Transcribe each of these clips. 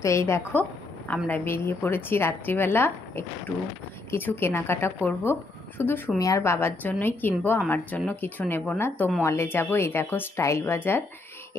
তো এই দেখো আমরা বেরিয়ে পড়েছি রাত্রিবেলা, একটু কিছু কেনাকাটা করব। শুধু সুমিয়ার বাবার জন্যই কিনবো, আমার জন্য কিছু নেব না। তো মলে যাব, এই দেখো স্টাইল বাজার,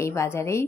এই বাজারেই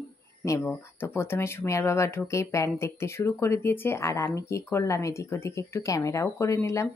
নেব। তো প্রথমে সুমিয়ার বাবা ঢুকেই প্যান্ট দেখতে শুরু করে দিয়েছে, আর আমি কি করলাম, এদিক ওদিক একটু ক্যামেরাও করে নিলাম।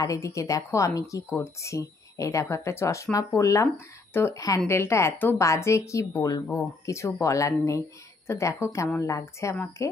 আর এদিকে দেখো আমি কি করছি, এই দেখো একটা চশমা পরলাম। তো হ্যান্ডেলটা এত বাজে, কি বলবো, কিছু বলার নেই। তো দেখো কেমন লাগছে আমাকে।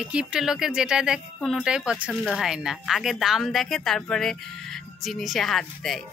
এই কিপ্টে লোকের যেটা দেখে কোনোটাই পছন্দ হয় না, আগে দাম দেখে তারপরে জিনিসে হাত দেয়।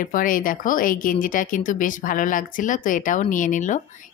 এরপরে এই দেখো এই গেঞ্জিটা কিন্তু বেশ ভালো লাগছিল, তো এটাও নিয়ে নিল।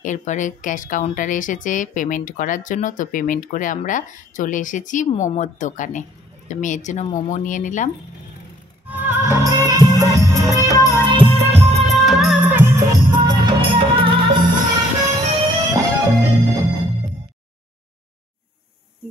এরপরে ক্যাশ কাউন্টারে এসেছে পেমেন্ট করার জন্য, তো পেমেন্ট করে আমরা চলে এসেছি মোমোর দোকানে। তো মেয়ের জন্য মোমো নিয়ে নিলাম।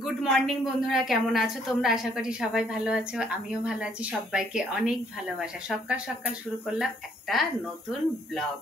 গুড মর্নিং বন্ধুরা, কেমন আছো তোমরা? আশা করি সবাই ভালো আছো, আমিও ভালো আছি। সবাইকে অনেক ভালোবাসা। সকাল সকাল শুরু করলাম একটা নতুন ব্লগ।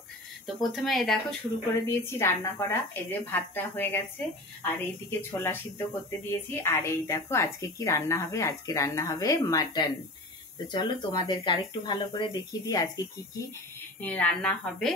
তো প্রথমে এই দেখো শুরু করে দিয়েছি রান্না করা। এই যে ভাতটা হয়ে গেছে, আর এইদিকে ছোলা সিদ্ধ করতে দিয়েছি। আর এই দেখো আজকে কি রান্না হবে, আজকে রান্না হবে মাটন। তো চলো তোমাদেরকে আরেকটু ভালো করে দেখিয়ে দিই আজকে কি কি রান্না হবে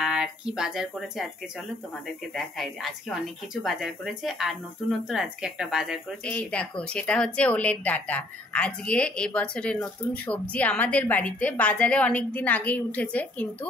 আর কি বাজার করেছে আজকে। চলো তোমাদেরকে দেখাই, আজকে অনেক কিছু বাজার করেছে। আর নতুনত্ব আজকে একটা বাজার করেছে, এই দেখো সেটা হচ্ছে ওলের ডাঁটা। আজকে এই বছরের নতুন সবজি আমাদের বাড়িতে, বাজারে অনেক দিন আগেই উঠেছে, কিন্তু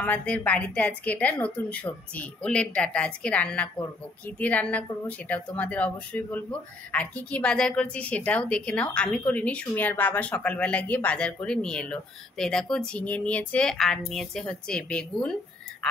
আমাদের বাড়িতে আজকে এটা নতুন সবজি ওলের ডাঁটা। আজকে রান্না করব, কি দিয়ে রান্না করব সেটাও তোমাদের অবশ্যই বলবো। আর কি কি বাজার করেছি সেটাও দেখে নাও। আমি করিনি, সুমিয়ার বাবা সকালবেলা গিয়ে বাজার করে নিয়ে এলো। তো এই দেখো ঝিঙে নিয়েছে, আর নিয়েছে হচ্ছে বেগুন।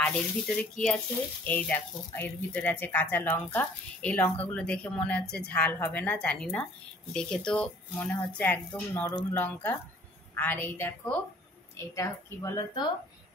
আর এর ভিতরে কি আছে, এই দেখো এর ভিতরে আছে কাঁচা লঙ্কা। এই লঙ্কাগুলো দেখে মনে হচ্ছে ঝাল হবে না, জানি না, দেখে তো মনে হচ্ছে একদম নরম লঙ্কা। আর এই দেখো এটা কি বলো তো,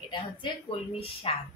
এটা হচ্ছে কলমির শাক।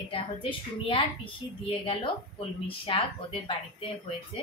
এটা হচ্ছে সুমিয়ার পিসি দিয়ে গেল কলমির শাক, ওদের বাড়িতে হয়েছে,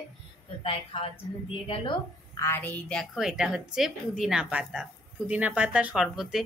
তো তাই খাওয়ার জন্য দিয়ে গেল। আর এই দেখো এটা হচ্ছে পুদিনা পাতা, পুদিনা পাতা শরবতে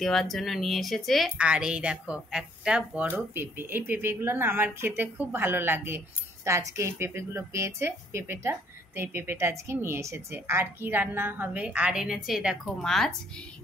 দেওয়ার জন্য নিয়ে এসেছে। আর এই দেখো একটা বড় পেঁপে, এই পেঁপেগুলো না আমার খেতে খুব ভালো লাগে। তো আজকে এই পেঁপেগুলো পেয়েছে, পেঁপেটা, তো এই পেঁপেটা আজকে নিয়ে এসেছে। আর কি রান্না হবে, আর এনেছে এই দেখো মাছ।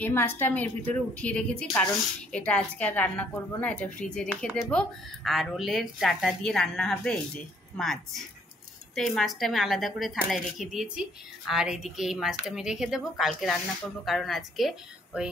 এই মাছটা আমি এর ভিতরে উঠিয়ে রেখেছি, কারণ এটা আজকে আর রান্না করব না, এটা ফ্রিজে রেখে দেব। আর ওলের ডাঁটা দিয়ে রান্না হবে এই যে মাছ। তো এই মাছটা আমি আলাদা করে থালায় রেখে দিয়েছি। আর এইদিকে এই মাছটা আমি রেখে দেবো, কালকে রান্না করব, কারণ আজকে ওই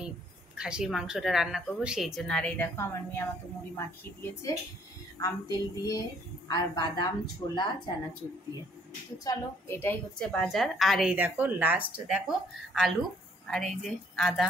খাসির মাংসটা রান্না করব সেই জন্য। আর এই দেখো আমার মেয়ে আমাকে মুড়ি মাখিয়ে দিয়েছে আম তেল দিয়ে, আর বাদাম ছোলা চানাচুর দিয়ে। তো চলো এটাই হচ্ছে বাজার। আর এই দেখো লাস্ট দেখো আলু, আর এই যে আদা,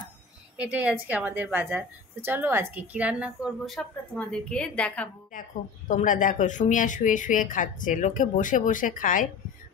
এটাই আজকে আমাদের বাজার। তো চলো আজকে কি রান্না করব সবটা তোমাদেরকে দেখাবো। দেখো তোমরা দেখো, সুমিয়া শুয়ে শুয়ে খাচ্ছে, লোকে বসে বসে খায়,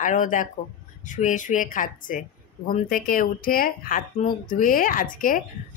আর ও দেখো শুয়ে শুয়ে খাচ্ছে। ঘুম থেকে উঠে হাত মুখ ধুয়ে আজকে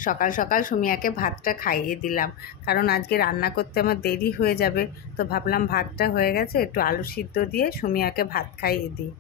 সকাল সকাল সুমিয়াকে ভাতটা খাইয়ে দিলাম, কারণ আজকে রান্না করতে আমার দেরি হয়ে যাবে। তো ভাবলাম ভাতটা হয়ে গেছে, একটু আলু সিদ্ধ দিয়ে সুমিয়াকে ভাত খাইয়ে দিই,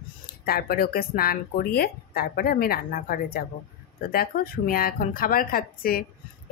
তারপরে ওকে স্নান করিয়ে তারপরে আমি রান্নাঘরে যাব। তো দেখো সুমিয়া এখন খাবার খাচ্ছে,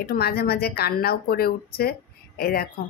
একটু মাঝে মাঝে কান্নাও করে উঠছে। এই দেখো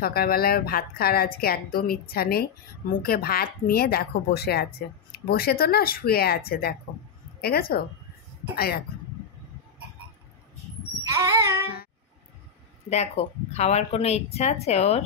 সকালবেলায় ভাত খাওয়ার আজকে একদম ইচ্ছা নেই, মুখে ভাত নিয়ে দেখো বসে আছে, বসে তো না শুয়ে আছে, দেখো ঠিক আছে। এই দেখো দেখো খাওয়ার কোনো ইচ্ছা আছে ওর,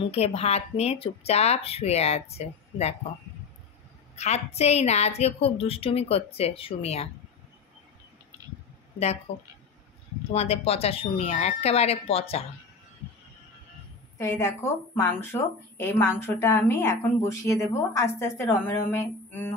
মুখে ভাত নিয়ে চুপচাপ শুয়ে আছে, দেখো খাচ্ছেই না, আজকে খুব দুষ্টুমি করছে সুমিয়া। দেখো তোমাদের পচা সুমিয়া, একেবারে পচা। তো এই দেখো মাংস, এই মাংসটা আমি এখন বসিয়ে দেব, আস্তে আস্তে রমে রমে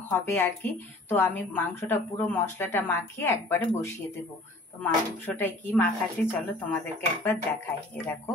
হবে আর কি। তো আমি মাংসটা পুরো মশলাটা মাখিয়ে একবারে বসিয়ে দেব। তো মাংসটায় কি মাখাচ্ছি চলো তোমাদেরকে একবার দেখাই। এই দেখো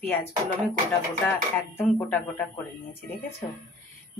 পেঁয়াজগুলো আমি গোটা গোটা, একদম গোটা গোটা করে নিয়েছি, দেখেছো,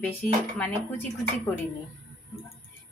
বেশি মানে কুচি কুচি করিনি।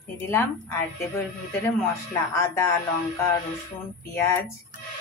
দিয়ে দিলাম, আর দেবো এর ভিতরে মশলা, আদা লঙ্কা রসুন পেঁয়াজ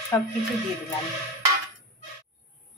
সব কিছু দিয়ে দিলাম।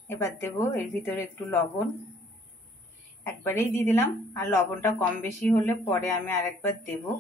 এবার দেবো এর ভিতরে একটু লবণ, একবারেই দিয়ে দিলাম, আর লবণটা কম বেশি হলে পরে আমি আরেকবার দেবো।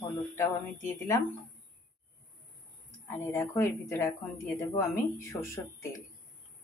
হলুদটাও আমি দিয়ে দিলাম। আর এই দেখো এর ভিতরে এখন দিয়ে দেবো আমি সরষের তেল,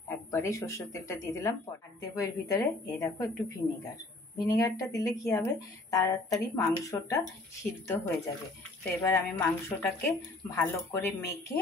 একবারেই সরষের তেলটা দিয়ে দিলাম। আর দেবো এর ভিতরে এই দেখো একটু ভিনেগার, ভিনেগারটা দিলে কী হবে, তাড়াতাড়ি মাংসটা সিদ্ধ হয়ে যাবে। তো এবার আমি মাংসটাকে ভালো করে মেখে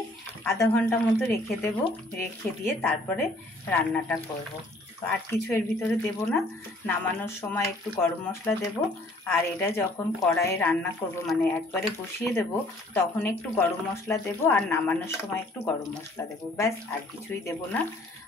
আধা ঘন্টা মতো রেখে দেব। রেখে দিয়ে তারপরে রান্নাটা করব। তো আর কিছু এর ভিতরে দেব না। নামানোর সময় একটু গরম মশলা দেব, আর এটা যখন কড়াইয়ে রান্না করব, মানে একবারে বসিয়ে দেব, তখন একটু গরম মশলা দেব, আর নামানোর সময় একটু গরম মশলা দেব, ব্যাস, আর কিছুই দেব না।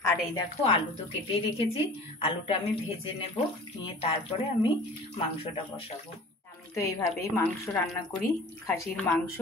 আর এই দেখো, আলু তো কেটেই রেখেছি, আলুটা আমি ভেজে নেব, নিয়ে তারপরে আমি মাংসটা বসাবো। আমি তো এইভাবেই মাংস রান্না করি, খাসির মাংস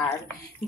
আর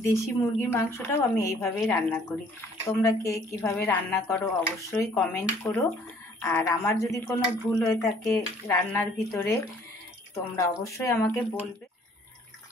দেশি মুরগির মাংসটাও আমি এইভাবেই রান্না করি। তোমরা কে কীভাবে রান্না করো অবশ্যই কমেন্ট করো। আর আমার যদি কোনো ভুল হয়ে থাকে রান্নার ভিতরে, তোমরা অবশ্যই আমাকে বলবে।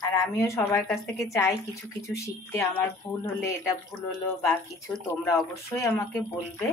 আর আমিও সবার কাছ থেকে চাই কিছু কিছু শিখতে। আমার ভুল হলে, এটা ভুল হলো বা কিছু, তোমরা অবশ্যই আমাকে বলবে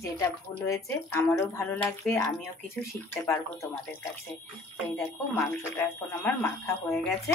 যে এটা ভুল হয়েছে, আমারও ভালো লাগবে, আমিও কিছু শিখতে পারবো তোমাদের কাছে। তো এই দেখো, মাংসটা এখন আমার মাখা হয়ে গেছে।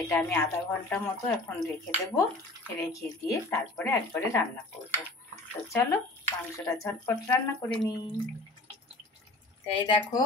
এটা আমি আধা ঘন্টা মতো এখন রেখে দেব। রেখে দিয়ে তারপরে একবারে রান্না করব। তো চলো মাংসটা ঝটপট রান্না করে নিই। তো এই দেখো,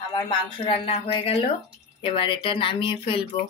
আমার মাংস রান্না হয়ে গেল। এবার এটা নামিয়ে ফেলবো।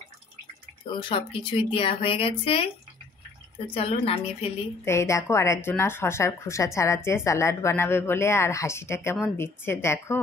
তো সব কিছুই দেওয়া হয়ে গেছে, তো চলো নামিয়ে ফেলি। তো এই দেখো, আর একজনা শশার খোসা ছাড়াচ্ছে স্যালাড বানাবে বলে, আর হাসিটা কেমন দিচ্ছে দেখো।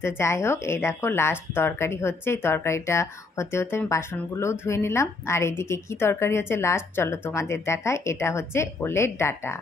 তো যাই হোক, এই দেখো লাস্ট তরকারি হচ্ছে। এই তরকারিটা হতে হতে আমি বাসনগুলোও ধুয়ে নিলাম। আর এইদিকে কি তরকারি হচ্ছে লাস্ট, চলো তোমাদের দেখায়। এটা হচ্ছে ওলের ডাঁটা।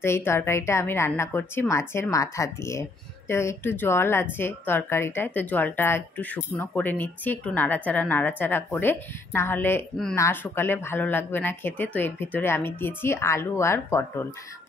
তো এই তরকারিটা আমি রান্না করছি মাছের মাথা দিয়ে। তো একটু জল আছে তরকারিটায়, তো জলটা একটু শুকনো করে নিচ্ছি, একটু নাড়াচাড়া করে, না হলে না শুকালে ভালো লাগবে না খেতে। তো এর ভিতরে আমি দিয়েছি আলু আর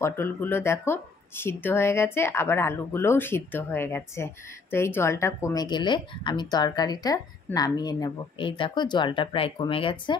পটলগুলো দেখো সিদ্ধ হয়ে গেছে, আবার আলুগুলোও সিদ্ধ হয়ে গেছে। তো এই জলটা কমে গেলে আমি তরকারিটা নামিয়ে নেব। এই দেখো জলটা প্রায় কমে গেছে।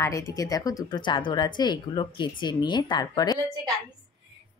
আর এদিকে দেখো দুটো চাদর আছে, এগুলো কেচে নিয়ে তারপরে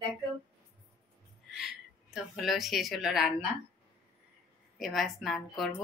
দেখো। তো হলো, শেষ হলো রান্না। এবার স্নান করব।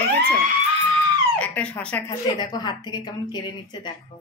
দেখেছো, একটা শশা খাচ্ছে, দেখো হাত থেকে কেমন কেড়ে নিচ্ছে দেখো,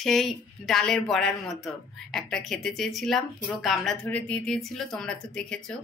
সেই ডালের বড়ার মতো। একটা খেতে চেয়েছিলাম, পুরো গামলা ধরে দিয়ে দিয়েছিল, তোমরা তো দেখেছো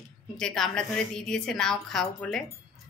যে গামলা ধরে দিয়ে দিয়েছে নাও খাও বলে।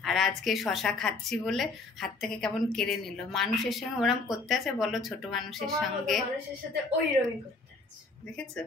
আর আজকে শশা খাচ্ছি বলে হাত থেকে কেমন কেড়ে নিল। মানুষের সঙ্গে ওরম করতে আছে বলো, ছোট মানুষের সঙ্গে, মানুষের সাথে ওই রকমই করতে আছে, দেখেছো।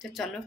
তো চলো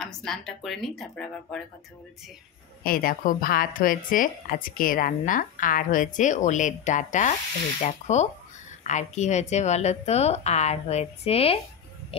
আমি স্নানটা করে নিই, তারপর আবার পরে কথা বলছি। এই দেখো ভাত হয়েছে আজকে রান্না, আর হয়েছে ওলের ডাঁটা। এই দেখো, আর কি হয়েছে বলো তো, আর হয়েছে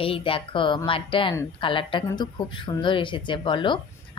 এই দেখো মাটন। কালারটা কিন্তু খুব সুন্দর এসেছে বলো।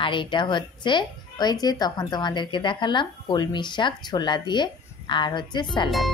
আর এটা হচ্ছে ওই যে তখন তোমাদেরকে দেখালাম কলমি শাক ছোলা দিয়ে, আর হচ্ছে স্যালাড।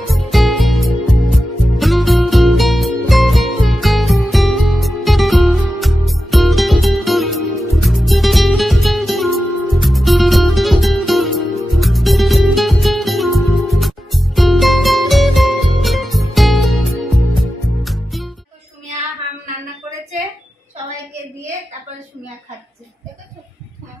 সবাইকে দিয়ে তারপরে সুমিয়া খাচ্ছে, দেখেছো। হ্যাঁ,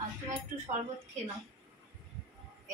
আর তুমি একটু শরবত খেয়ে নাও।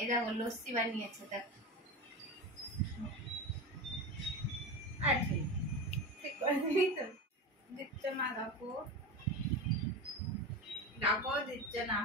এটা হলো লস্যি বানিয়েছে দেখো। আর ঠিক করে দিবি তো, দিচ্ছে না দেখো, ডাকো দিচ্ছে না।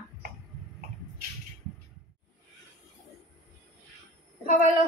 খাওয়ালো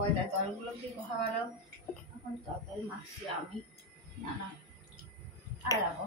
ওই দেখ জলগুলো কি খাওয়ালো। এখন তরকারি মাখছি আমি, না না আর যাবো।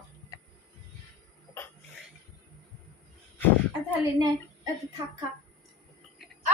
তাহলে নে একটু থাক খা।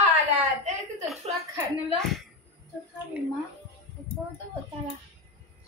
আর একটু তো ছোলা খাই নিল, তো খাবি মা, করে দেবো তারা।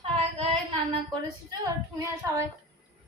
সারা গায়ে রান্না করেছি তো, তুমি আর সবাই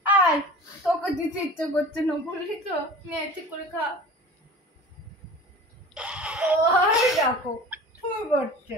আয়, তোকে দিতে ইচ্ছে করছে না বললি তো, নে ঠিক করে খা। দেখো তুমি করছে,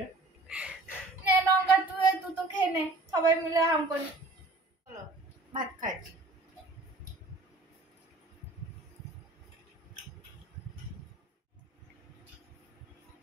নে লঙ্কা তুই দুটো খেয়ে নে, সবাই মিলে হাম করি। চলো ভাত খাচ্ছি।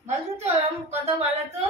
বলছো তো ওরম কথা বলা তো,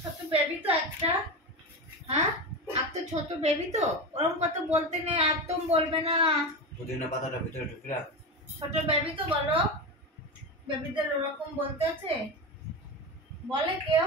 ছোট বেবি তো একটা, হ্যাঁ আর তো ছোট বেবি তো, ওরম কথা বলতে নেই, একদম বলবে না। পুদিনা পাতাটা ভিতরে ঢুকে রাখ, ছোট বেবি তো বলো। বেবিদের ওরকম বলতে আছে? বলে কেউ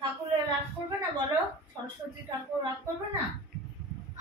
ঠাকুরের রাগ করবে না? বলো, সরস্বতী ঠাকুর রাগ করবে না?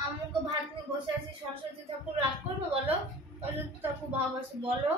আমাকে ভাত নিয়ে বসে আছি, সরস্বতী ঠাকুর রাগ করবে? বলো, সরস্বতী ঠাকুর ভালোবাসে, বলো।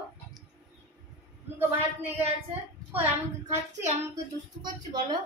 মুখে ভাত নিয়ে গেছে, কই আমি কি খাচ্ছি? আমি কি দুষ্টু করছি? বলো,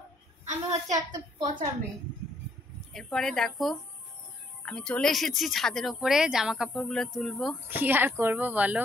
আমি হচ্ছে একটা পচা মেয়ে। এরপরে দেখো আমি চলে এসেছি ছাদের ওপরে, জামা কাপড়গুলো তুলবো। কি আর করব বলো,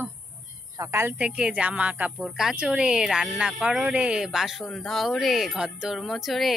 সকাল থেকে জামা কাপড় কাচো রে, রান্না করো রে, বাসন ধাও রে, ঘরদোর মোছো রে।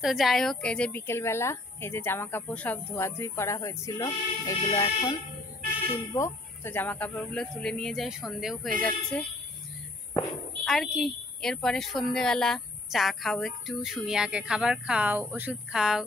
তো যাই হোক, এই যে বিকেলবেলা এই যে জামা কাপড় সব ধোয়াধুয়ি করা হয়েছিল, এগুলো এখন তুলবো। তো জামা কাপড়গুলো তুলে নিয়ে যাই, সন্ধেও হয়ে যাচ্ছে। আর কি, এরপরে সন্ধেবেলা চা খাও, একটু সুমিয়াকে খাবার খাও, ওষুধ খাও,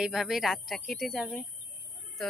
এইভাবে রাতটা কেটে যাবে। তো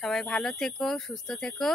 সবাই ভালো থেকো, সুস্থ থেকো।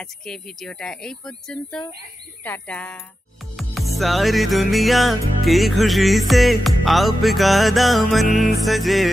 আজকে ভিডিওটা এই পর্যন্ত, টাটা। सारी दुनिया की खुशी से आपका दामन सजे,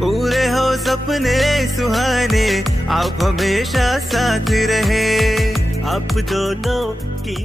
पूरे हो सपने सुहाने, आप हमेशा साथ रहे, आप दोनों की